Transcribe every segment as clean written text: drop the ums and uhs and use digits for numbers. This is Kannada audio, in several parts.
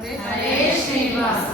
ಹರೇ ಶ್ರೀನಿವಾಸ.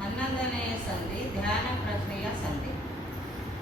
11ನೆಯ ಸಂಧಿ ಧ್ಯಾನ ಪ್ರಕ್ರಿಯಾ ಸಂಧಿ.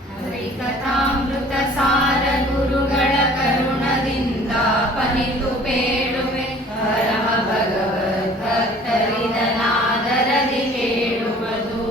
ಹರಿಕಥಾಮೃತ ಸಾರ ಗುರುಗಳ ಕರುಣದಿಂದ ಪನಿತು ಬೇಡುವೆ, ಪರಮ ಭಗವದ್ಭಕ್ತರಿದನಾದರದಿ ಕೇಳುವುದು.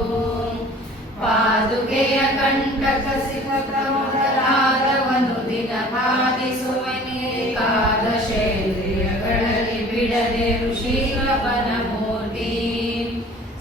ಪಾದುಕೆಯ ಕಂಟಕ ಸಿಲಕ ಮೊದಲಾದವನು ದಿನ ಬಾಧಿಸುವನೇ, ಏಕಾದಶೇಂದ್ರಿಯಗಳಲ್ಲಿ ಬಿಡದೆ ಋಷಿಕವನ ಮೂರ್ತಿ.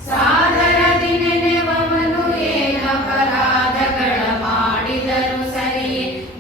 ಸಾದರದಿ ನೆನೆವವನು ಏನಪರಾಧಗಳ ಮಾಡಿದರು ಸರಿ,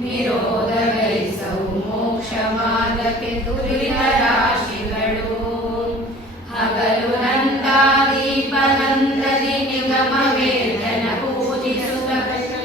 ನಿರೋಧಗೈಸವು ಮೋಕ್ಷ ಮಾರ್ಗಕ್ಕೆ ದುರಿತ ರಾಶಿಗಳು. ಹಗಲು ನಂದಾದೀಪನಂದದಿ ನಿಗಮ ವೇದನ ಪೂಜಿಸುತ್ತ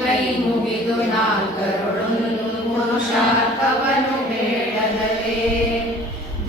ಕೈ ಮುಗಿದು ನಾಲ್ಕರೊಳೊಂದು ಪುರುಷಾರ್ಥವನ್ನು ಬೇಡದಲೇ,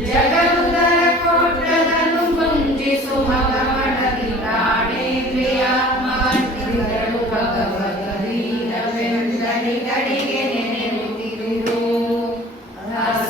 ಜಗದುದರ ಕೊಟ್ಟದನ್ನು ಗುಂಜಿಸು ಭಗವಣದಿ ಪ್ರಾಣೇಂದ್ರಿಯಾತ್ಮಗಳು ಭಗವದ್ಗೀರವೆಂದಡಿಗಡಿಗೆ ನೆನೆಯುತ್ತಿರು.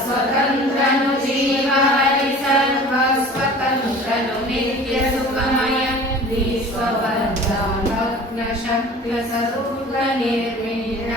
ಸ್ವತಂತ್ರನು ಜೀವ ಹರಿ ಸರ್ವ ಸ್ವತಂತ್ರನು ನಿತ್ಯ ಸುಖಮಯ, ವಿಶ್ವಬದ್ಧ ಭಗ್ನ ಶಕ್ತ ಸದುರ್ಗ ನಿರ್ವಿಣ್ಣ.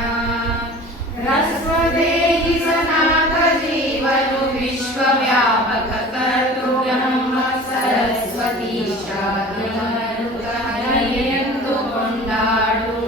ರಸ್ವದೇಹಿ ಸನಾತ ಜೀವನು ವಿಶ್ವವ್ಯಾಪಕ ಕರ್ತೃ ಬ್ರಹ್ಮ ಸರಸ್ವತೀಶಾದಿಮರುತ ಹರಿಯೆಂದು ಕೊಂಡಾಡು.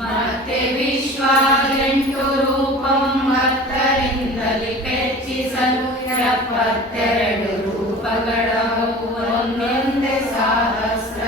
ಮತ್ತೆ ವಿಶ್ವಾದೆಂಟು ರೂಪಂ ಭಕ್ತರಿಂದಲಿ ಪೆಚ್ಚಿಸಲು 72 ರೂಪಗಳವು ಒಂದೊಂದೇ ಸಹಸ್ರ.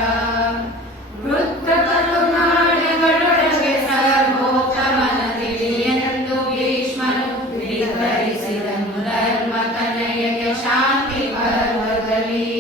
ವೃತ್ತ ಕರುನಾಡಿಗಳೊಳಗೆ ಸರ್ವೋತ್ತಮನ ತಿಳಿಯೆಂದು ಭೀಷ್ಮನು ನಿರ್ಧರಿಸಿದನು ಧರ್ಮ ತನಯಗೆ ಶಾಂತಿ ಪರ್ವದಲ್ಲಿ.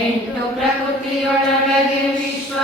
8 ಪ್ರಕೃತಿಯೊಳಗೆ ವಿಶ್ವ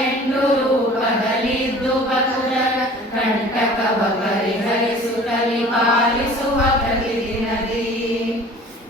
8 ರೂಪದಲ್ಲಿದ್ದು ಬಕುರರ ಕಂಟಕವ ಪರಿಹರಿಸುತ್ತಲಿ ಪಾಲಿಸುವ ಪ್ರತಿದಿನದಿ.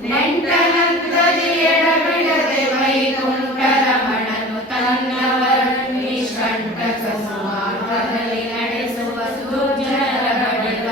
ನೆಂಟನಂತದಿ ಎಡಬಿಡದೆ ವೈಕುಂಠ ರಮಣನು ತನ್ನವರ ನಿಷ್ಕಂಟಕ ಮಾರ್ಗದಲ್ಲಿ ನಡೆಸುವ ದುರ್ಜನರ ಬಡಿಗ.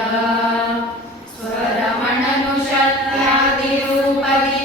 ಸ್ವರಮಣನು ಶಕ್ತ್ಯಾದಿ ರೂಪದಿ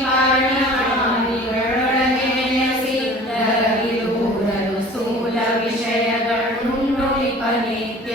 ಪ್ರಾಣಿಗಳೊಳಗೆ ನೆಲೆಸಿ ದರಗಿರುವುದನು ಸ್ಥೂಲ ವಿಷಯಗಳುಂಡುಳಿಪ ನಿತ್ಯ.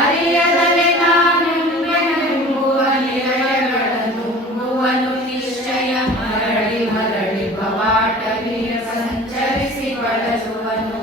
ಅರಿಯದಲೆ ನಾನೆಂಬುವ ನಿಲಯಗಳನ್ನುಂಬುವನು ನಿಶ್ಚಯ, ಮರಳಿ ಮರಳಿ ಪವಾಟವಿಯ ಸಂಚರಿಸಿ ಬಳಸುವನು.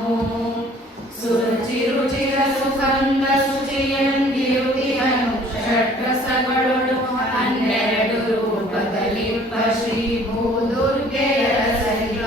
ಸುರುಚಿ ರುಚಿರ ಸುಗಂಧ ಶುಚಿಯಂದಿರುತಿಹನು ಷಟ್ರಸಗಳೊಳು 12 ರೂಪದಲ್ಲಿಪ್ಪ ಶ್ರೀ ಭೂದುರ್ಗೆಯರ ಸಹಿತ.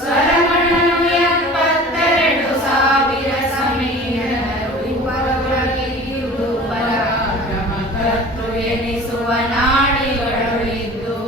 ಸ್ವರಮಣನು 72,000 ಸಮೀರರು ಇವರೊಳಗಿದ್ದು ಪರಾಕ್ರಮ ಕರ್ತೃ ಎನಿಸುವ ನಾಡಿಗಳೊಳಿದ್ದು.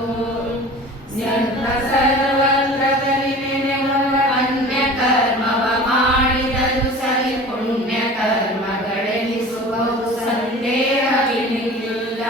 ಸರ್ವತ್ರದಲ್ಲಿ ನೆನೆಯುವ ಅನ್ಯ ಕರ್ಮವ ಮಾಡಿದರು ಸರಿ, ಪುಣ್ಯ ಕರ್ಮಗಳೆನಿಸುವುದು ಸಂದೇಹವಿಲ್ಲ.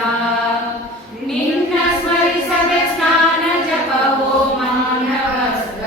ನಿನ್ನ ಸ್ಮರಿಸದೆ ಸ್ನಾನ ಜಪವೋ ಮಾನವಸ್ತ್ರ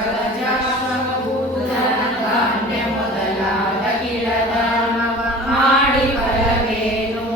ಧಾನ್ಯ ಮೊದಲಾದ ಗಿಡದಾನವ ಮಾಡಿ ಬರವೇನು.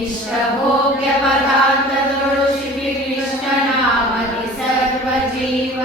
ಇಷ್ಟ ಭೋಗ್ಯ ಪದಾರ್ಥದೊಳು ಶ್ರೀ ಕೃಷ್ಣನಾಮದಿ ಸರ್ವ ಜೀವ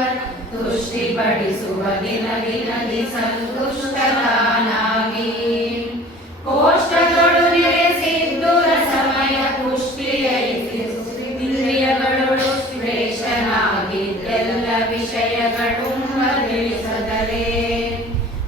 ತುಷ್ಟಿಪಡಿಸುವ ದಿನ ದಿನದಿ ಸಂತುಷ್ಟನಾಗಿ. ಕೋಷ್ಟದೊಳು ನೆಲೆಸಿದ್ದು ರಸಮಯ ಪುಷ್ಟಿಯೈಂದ್ರಿಯಗಳೊಳು ಶ್ರೇಷ್ಠನಾಗಿದ್ದೆಲ್ಲ ವಿಷಯಗಳು ತಿಳಿಸದಲೇ.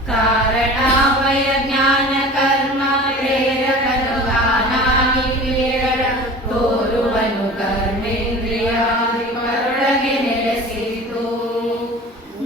ಕಾರಣಾವಯ ಜ್ಞಾನ ಕರ್ಮ ಪ್ರೇರಕನು ತಾನಾಗಿ ಕ್ರಿಯೆಗಳ ತೋರುವನು ಕರ್ಮೇಂದ್ರಿಯಾದಿಗಳೊಳಗೆ ನೆಲೆಸಿತು.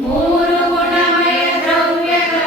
3 ಗುಣಮಯ ದ್ರವ್ಯಗಳ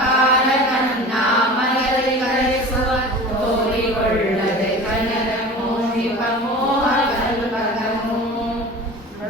ಕಾರಕನ್ನಾಮಯದಲ್ಲಿ ಕರೆಸುವ ತೋರಿಕೊಳ್ಳದೆ ಕನನ ಮೋಹಿಪ ಮೋಹ ಕಲ್ಪಕನು.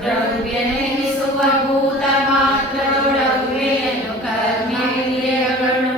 ದ್ರವ್ಯನೆನಿಸುವ ಭೂತ ಮಾತ್ರದೊಡವ್ಯೆಯನ್ನು ಕರ್ಮೇಂದ್ರಿಯಗಳು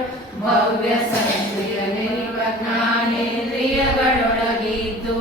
ಭವ್ಯ ಸಂಕ್ರಿಯನೆನಿಪ ಜ್ಞಾನೇಂದ್ರಿಯಗಳೊಳಗಿದ್ದು.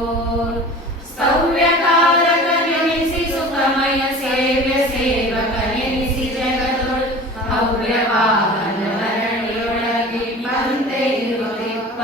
ಸ್ತವ್ಯಕಾರಕನೆನಿಸಿ ಸುಖಮಯ ಸೇವ್ಯ ಸೇವಕನೆನಿಸಿ ಜಗದೊಳು ಅವ್ಯವಾಹನ ಮರಣಿಯೊಳಗೆ ಬಂತೆ ಇರುತ್ತಿಪ್ಪ.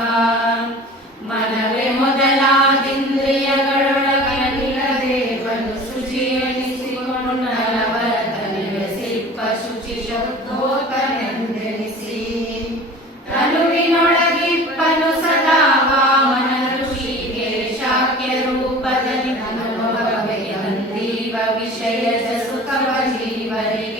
ಮನವೇ ಮೊದಲಾದಿಂದ್ರಿಯಗಳೊಳಗೆ ನಿಲದೇವನು ಶುಚಿಯೆನಿಸಿಕೊಂಡು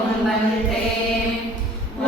ಕೊಂಬಂತೆ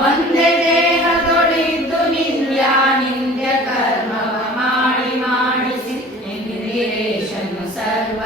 ಒಂದೇ ದೇಹದೊಳಿದ್ದು ನಿಂದ್ಯ ನಿಂದ್ಯ ಕರ್ಮವ ಮಾಡಿ ಮಾಡಿಸಿ ಇಂದ್ರಿಯೇಶನು ಸರ್ವ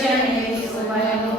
ಜೀವರೊಳೀಶನೆನಿಸುವನು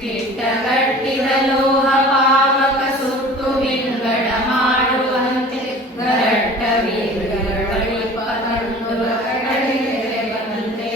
ಕಿಟ್ಟಗಟ್ಟಿದ ಲೋಹ ಪಾವಕ ಸುಟ್ಟು ವಿಂಗಡ ಮಾಡುವಂತೆ ಗರಟ್ಟ ವೀರ್ಯಗಳಿಪ ಕಂಡುಗಳಿಗೆ ಬಂತೆ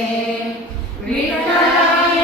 ವಿಠಲ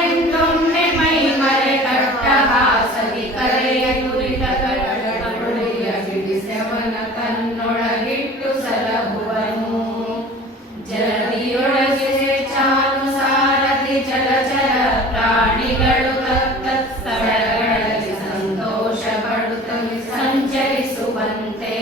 ಎಂದೊಮ್ಮೆ ಮೈ ಮರೆ ಕಟ್ಟಹಾಸದಿ ಕರೆಯ ಕುರಿತ ಕಟ್ಟೊಳಿಯ ಬಿಡಿಸವನ ತನ್ನೊಳಗಿಟ್ಟು ಸಲಹುವನು ಜಲದಿಯೊಳಗೆ ಚಾಲು ಸಾರಥಿ ಚಲಚರ ಪ್ರಾಣಿಗಳು ತತ್ತತ್ ಸ್ಥಳಗಳಲ್ಲಿ ಸಂತೋಷ ಪಡುತ್ತವೆ ಸಂಚರಿಸುವಂತೆ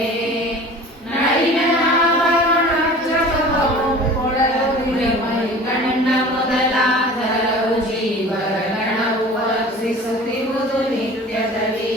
ಗಣ್ಣ ಮೊದಲಾದರವು ಜೀವರ ಗಣವು ವರ್ತಿಸುತ್ತಿರುವುದು ನಿತ್ಯದಲ್ಲಿ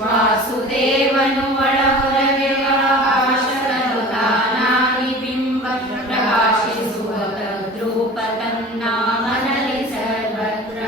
ವಾಸುದೇವನು ಒಳ ಹೊರಗೆ ಆಕಾಶದನು ತಾನಾಗಿ ಬಿಂಬ ಪ್ರಕಾಶಿಸುವ ತದ್ರೂಪ ತನ್ನಾಮನಲ್ಲಿ ಸರ್ವತ್ರ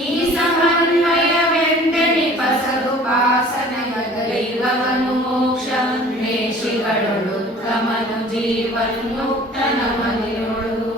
ಈ ಸಮನ್ವಯವೆಂದೆನಿಪ ಸದುಪಾಸನೆಯ ದೈವವನು ಮೋಕ್ಷವನ್ನೇಷಿಗಳೊಳು ಉತ್ತಮನು ಜೀವನು ಮುಕ್ತನವನಿರುಳು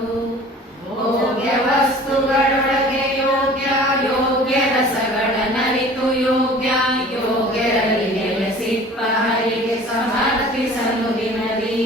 ಭೋಗ್ಯ ವಸ್ತುಗಳೊಳಗೆ ಯೋಗ್ಯ ಯೋಗ್ಯ ರಸಗಳ ನರಿತು ಯೋಗ್ಯ ಯೋಗ್ಯರಲ್ಲಿ ನೆಲೆಸಿಪ್ಪ ಹರಿಗೆ ಸಮರ್ಥಿಸಲು ದಿನದಿ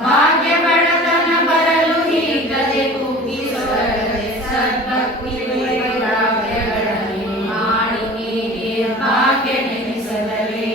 ಭಾಗ್ಯ ಬಡತನ ಬರಲು ಹೀಗದೆ ಕುಗ್ಗಿಸೊಳಗದೆ ಸದ್ಭಕ್ತಿ ವೈರಾಗ್ಯಗಳಲ್ಲಿ ಮಾಡಿ ನೀಡಿ ಭಾಗ್ಯ ನೆನೆಸಲವೇ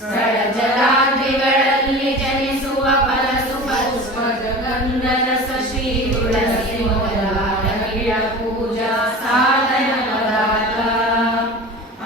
ಸ್ಥಳ ಜಲಾದಿಗಳಲ್ಲಿ ಜನಿಸುವ ಫಲಸು ಪುಷ್ಪ ಗಂಧರಸ ಶ್ರೀ ತುಳಸಿ ಮೊದಲಾದ ಗಿಡ ಪೂಜಾ ಸಾಧನ ಪದಾರ್ಥ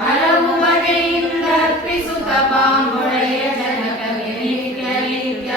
ಹಲವು ಬಗೆಯಿಂದ ಅರ್ಪಿಸುತ್ತ ಪಾಂಗೊಳೆಯ ಜನಕಗೆ ನಿತ್ಯ ನಿತ್ಯ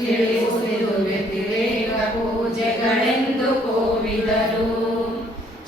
ತಿಳಿಸುವುದು ವ್ಯತಿರೇಕ ಪೂಜೆಗಳೆಂದು ಕೋವಿದರು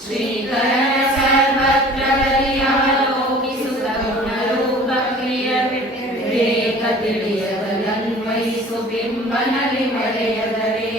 ಶ್ರೀಕರನ ಸರ್ವತ್ರದಲ್ಲಿ ಅವಲೋಕಿಸುತ್ತ ಗುಣರೂಪ ಕ್ರಿಯ ವ್ಯತಿರೇಕ ತಿಳಿಯದಲನ್ವಯಿಸು ಬಿಂಬನಲ್ಲಿ ಮರೆಯದರೆ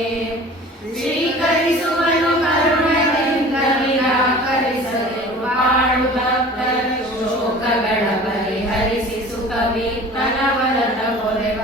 ಸ್ವೀಕರಿಸುವನು ಕರುಣದಿಂದ ನಿರಾಕರಿಸದೆ ಬಾಳು ಭಕ್ತರ ಶೋಕಗಳ ಪರಿಹರಿಸಿ ಸುಖವೀತನವರದ ಕೊರೆವ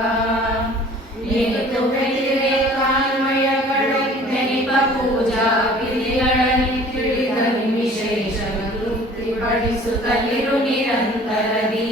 ನಿಂತು ವ್ಯತಿರೇಕಾನ್ವಯಗಳು ನೆನಿಪ ಪೂಜಾ ವಿಧಿಗಳಲ್ಲಿ ತಿಳಿದ ನಿಮಿಷೇಷ ತೃಪ್ತಿಪಡಿಸುತ್ತಲಿರು ನಿರಂತರದಿ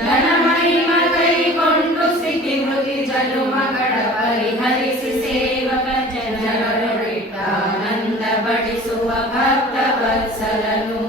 ಘನಮಹಿಮ ಕೈಗೊಂಡು ಸ್ಥಿತಿ ಮೃತಿ ಜನುಮಗಳ ಪರಿಹರಿಸಿ ಸೇವಕ ಜನರೊಳಿಟ್ಟಾನಂದ ಬಡಿಸುವ ಭಕ್ತ ವತ್ಸಲನು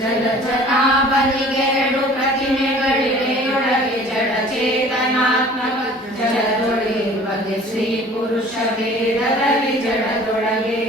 ಜಲ ಜನಾಭನಿಗೆರಡು ಪ್ರತಿಮೆಗಳಿವೆ ಒಳಗೆ ಜಡ ಚೇತನಾತ್ಮಕ ಜಡದೊಳಿರುವಗೆ ಶ್ರೀ ಪುರುಷ ವೇದದಲ್ಲಿ ಜಡದೊಳಗೆ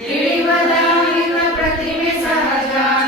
ತಿಳಿವದಾಗಿರುವ ಪ್ರತಿಮೆ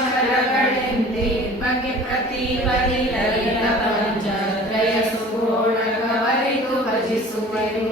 ಸಹಜಾಚರಗಳೆಂದೇ ಬಗ್ಗೆ ಪ್ರತಿಪದಿರಲಿಲ್ಲ ಪಂಚತ್ರಯ ಸುಗೋಳಕವರಿತು ಭಜಿಸುವೆನು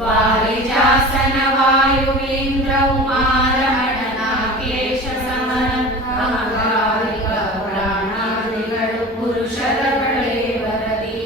ವಾರಿಜಾಸನ ವಾಯುವೀಂದ್ರ ಉಮಾರಮಣನ ಕೇಶ ಸಮನ ಅಹಂಕಾರಿಕ ಪ್ರಾಣಾದಿಗಳು ಪುರುಷರ ಕಡೆ ವರದಿ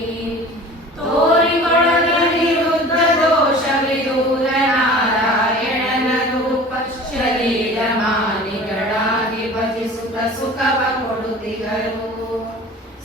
ತೋರಿಕೊಳದ ನಿರುದ್ಧ ದೋಷ ವಿದೂರ ನಾರಾಯಣನ ರೂಪ ಶರೀರ ಮಾನಿಗಳಾಗಿ ಭಜಿಸುತ್ತ ಸುಖವ ಕೊಡುತ್ತಿಗರು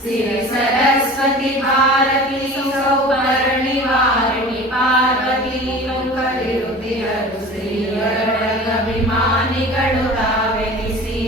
ಸಿರಿ ಸರಸ್ವತಿ ಭಾರತಿ ಸೌಪರ್ಣಿ ವಾರಿಣಿ ಪಾರ್ವತಿ ಕಲಿರುತ್ತಿರರು ಶ್ರೀಯರೊಳಗ ಅಭಿಮಾನಿಗಳು ತಾವೆನಿಸಿ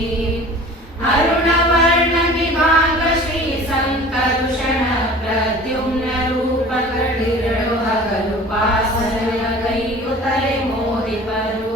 ಅರುಣವರ್ಣ ವಿಭಾಗ ಶ್ರೀ ಸಂಕರುಷಣ ಪ್ರದ್ಯುಮ್ನ ರೂಪಗಳಿರಳು ಹಗಲು ಪಾಸನ ಕೈಯುತ್ತಲೆ ಮೋದಿಪರು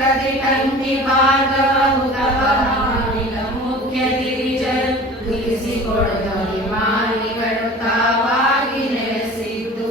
ಕದಿಟಂಗಿ ಭಾಗವ ಹುತಪಮಾನಿಗ ಮುಖ್ಯ ತಿರಿಜರು ತಿಳಿಸಿಕೊಡುವ ಅಭಿಮಾನಿಗಳು ತಾವಾಗಿ ನೆಲೆಸಿದ್ದು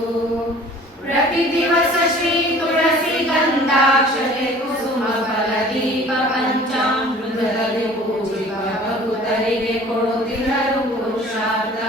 ಪ್ರತಿ ದಿವಸ ಶ್ರೀ ತುಳಸಿ ಗಂಧಾಕ್ಷತೆ ಕುಸುಮ ಫಲ ದೀಪ ಪಂಚಾಮೃತದಲ್ಲಿ ಪೂಜಿಪ ಭಕ್ತರಿಗೆ ಕೊಡುತ್ತಿರರು ಪುರುಷಾರ್ಥ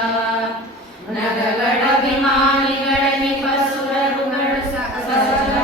ನಗಗಳ ಅಭಿಮಾನಿಗಳ ನಿಪಸುರರುಗಳು ಸಹಸ್ರ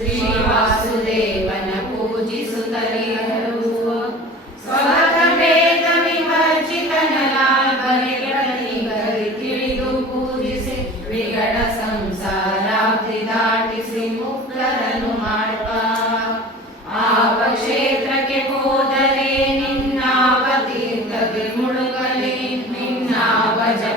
ಶ್ರೀ ವಾಸುದೇವ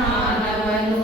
ಮಾನವನು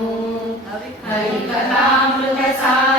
ಹರಿಕಥಾಮೃತ ಸಾರ